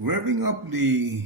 Revving up the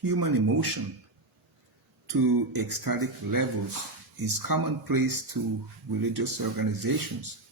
human emotion to ecstatic levels is commonplace to religious organizations,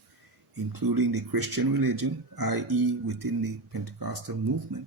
including the Christian religion, i.e., within the Pentecostal movement.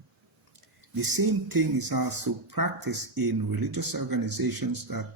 The same thing is also practiced in religious organizations that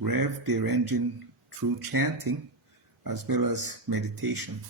rev their engine through chanting as well as meditation.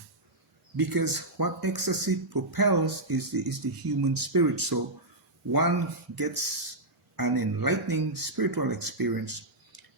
Because what ecstasy propels is the human spirit. So one gets an enlightening spiritual experience.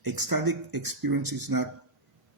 Ecstatic experience is not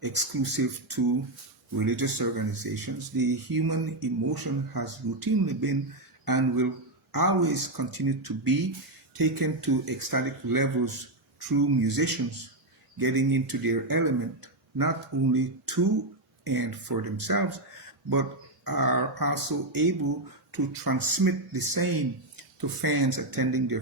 exclusive to religious organizations. The human emotion has routinely been and will always continue to be taken to ecstatic levels through musicians getting into their element, not only to and for themselves, but are also able to transmit the same to fans attending their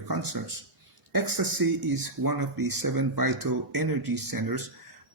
concerts. Ecstasy is one of the 7 vital energy centers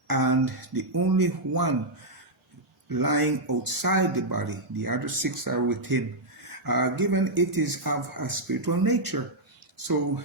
and the only one lying outside the body. The other 6 are within. Given it is of a spiritual nature, so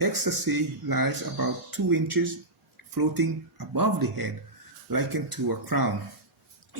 ecstasy lies about 2 inches floating above the head, likened to a crown.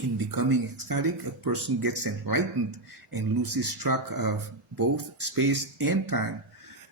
In becoming ecstatic, a person gets enlightened and loses track of both space and time.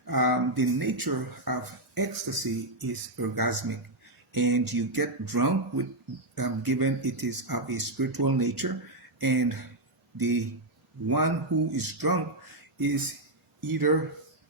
The nature of ecstasy is orgasmic, and you get drunk with, given it is of a spiritual nature, and the one who is drunk is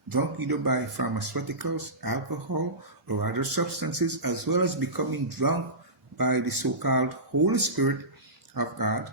drunk either by pharmaceuticals, alcohol, or other substances, as well as becoming drunk by the so-called Holy Spirit of God,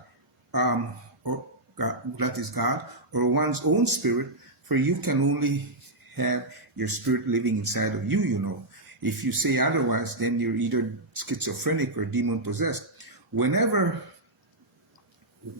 or God, that is God, or one's own spirit, for you can only have your spirit living inside of you, you know. If you say otherwise, then you're either schizophrenic or demon-possessed. Whenever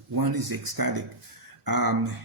one is ecstatic,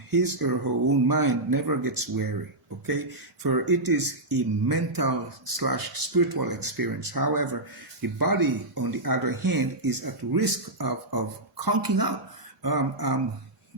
his or her own mind never gets weary, okay? For it is a mental / spiritual experience. However, the body, on the other hand, is at risk of conking out,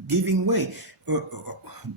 giving way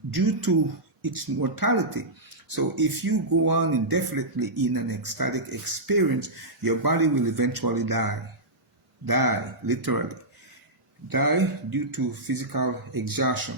due to its mortality. So if you go on indefinitely in an ecstatic experience, your body will eventually die, literally. Die due to physical exhaustion,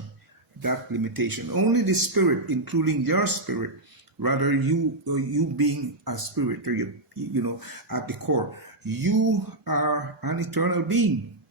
that limitation. Only the spirit, including your spirit, rather you being a spirit, or you know, at the core, you are an eternal being.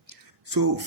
So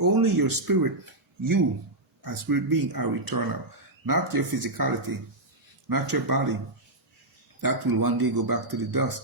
only your spirit, you as spirit being, are eternal, not your physicality, not your body. That will one day go back to the dust.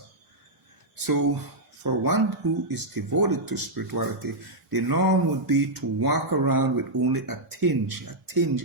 So for one who is devoted to spirituality, the norm would be to walk around with only a tinge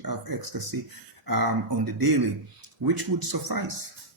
of ecstasy on the daily, which would suffice,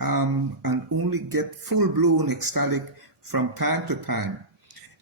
and only get full-blown ecstatic from time to time.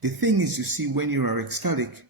The thing is, you see, when you are ecstatic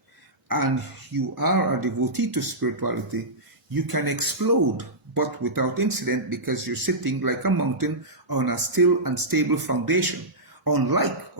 and you are a devotee to spirituality, you can explode, but without incident, because you're sitting like a mountain on a still and stable foundation. Unlike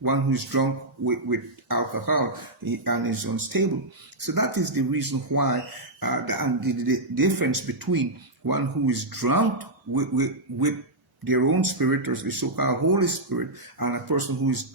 one who's drunk with alcohol and is unstable. So that is the reason why, and the difference between one who is drunk with their own spirit, or the so-called Holy Spirit, and a person who is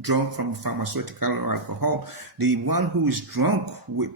drunk from pharmaceutical or alcohol. The one who is drunk with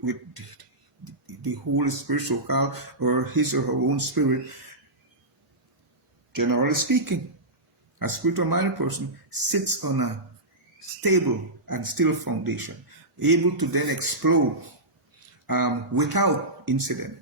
the Holy Spirit, so-called, or his or her own spirit, generally speaking, a spiritual-minded person sits on a stable and still foundation, able to then explode without incident.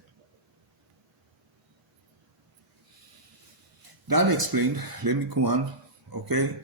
That explained, let me go on, okay?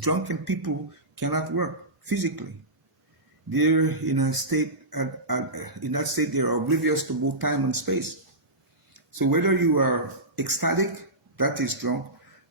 Drunken people cannot work physically. They're in a state, in that state, they're oblivious to both time and space. So whether you are ecstatic, that is drunk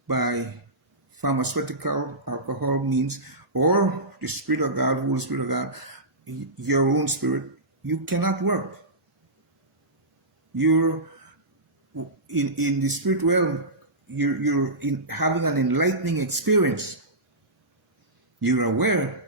by pharmaceutical, alcohol means, or the Spirit of God, Holy Spirit of God, your own spirit, you cannot work. You're in the spirit realm, you're having an enlightening experience. You're aware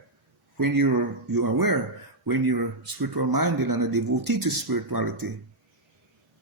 when you're spiritual minded and a devotee to spirituality.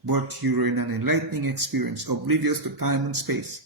but you're in an enlightening experience, oblivious to time and space.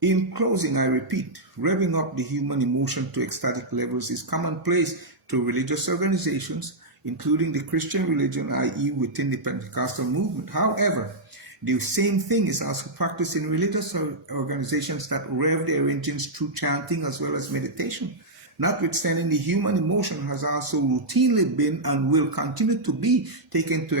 In closing, I repeat, revving up the human emotion to ecstatic levels is commonplace to religious organizations, including the Christian religion, i.e. within the Pentecostal movement. However, the same thing is also practiced in religious organizations that rev their engines through chanting as well as meditation. Notwithstanding, the human emotion has also routinely been and will continue to be taken to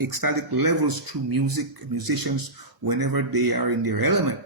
ecstatic levels through musicians whenever they are in their element.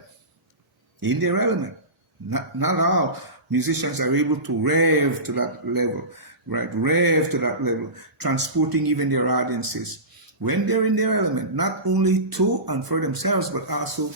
In their element. Not all musicians are able to rev to that level, right? Rev to that level, transporting even their audiences. When they're in their element, not only to and for themselves, but also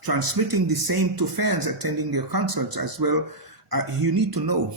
transmitting the same to fans attending their concerts as well. You need to know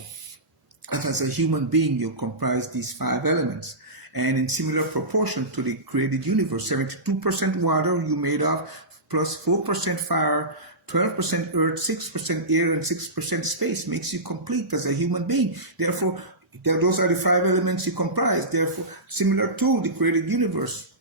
that as a human being, you comprise these 5 elements. And in similar proportion to the created universe, 72% water you made of, plus 4% fire, 12% earth, 6% air, and 6% space makes you complete as a human being. Therefore, those are the 5 elements you comprise. Therefore, similar to the created universe.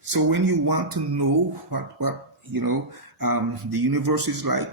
So when you want to know what the universe is like,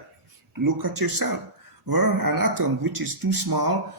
look at yourself. Or an atom, which is too small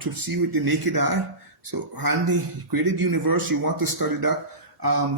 to see with the naked eye. So, and the created universe, you want to study that,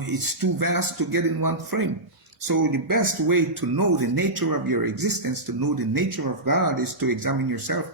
it's too vast to get in one frame. So the best way to know the nature of your existence, to know the nature of God, is to examine yourself.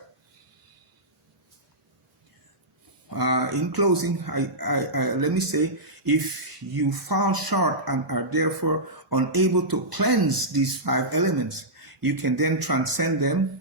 In closing, let me say, if you fall short and are therefore unable to cleanse these 5 elements, you can then transcend them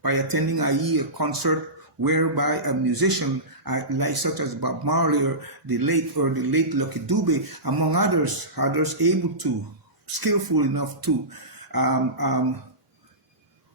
by attending, i.e., a concert whereby a musician like such as Bob Marley or the late Lucky Dube, among others able to, skillful enough to,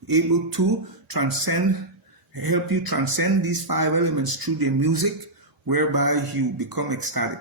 able to transcend, help you transcend these 5 elements through their music, whereby you become ecstatic.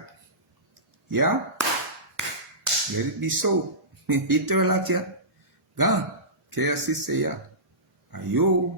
Yeah? Let it be so. Ito lahat ya. Ga. Kaya si Seya. Ayo.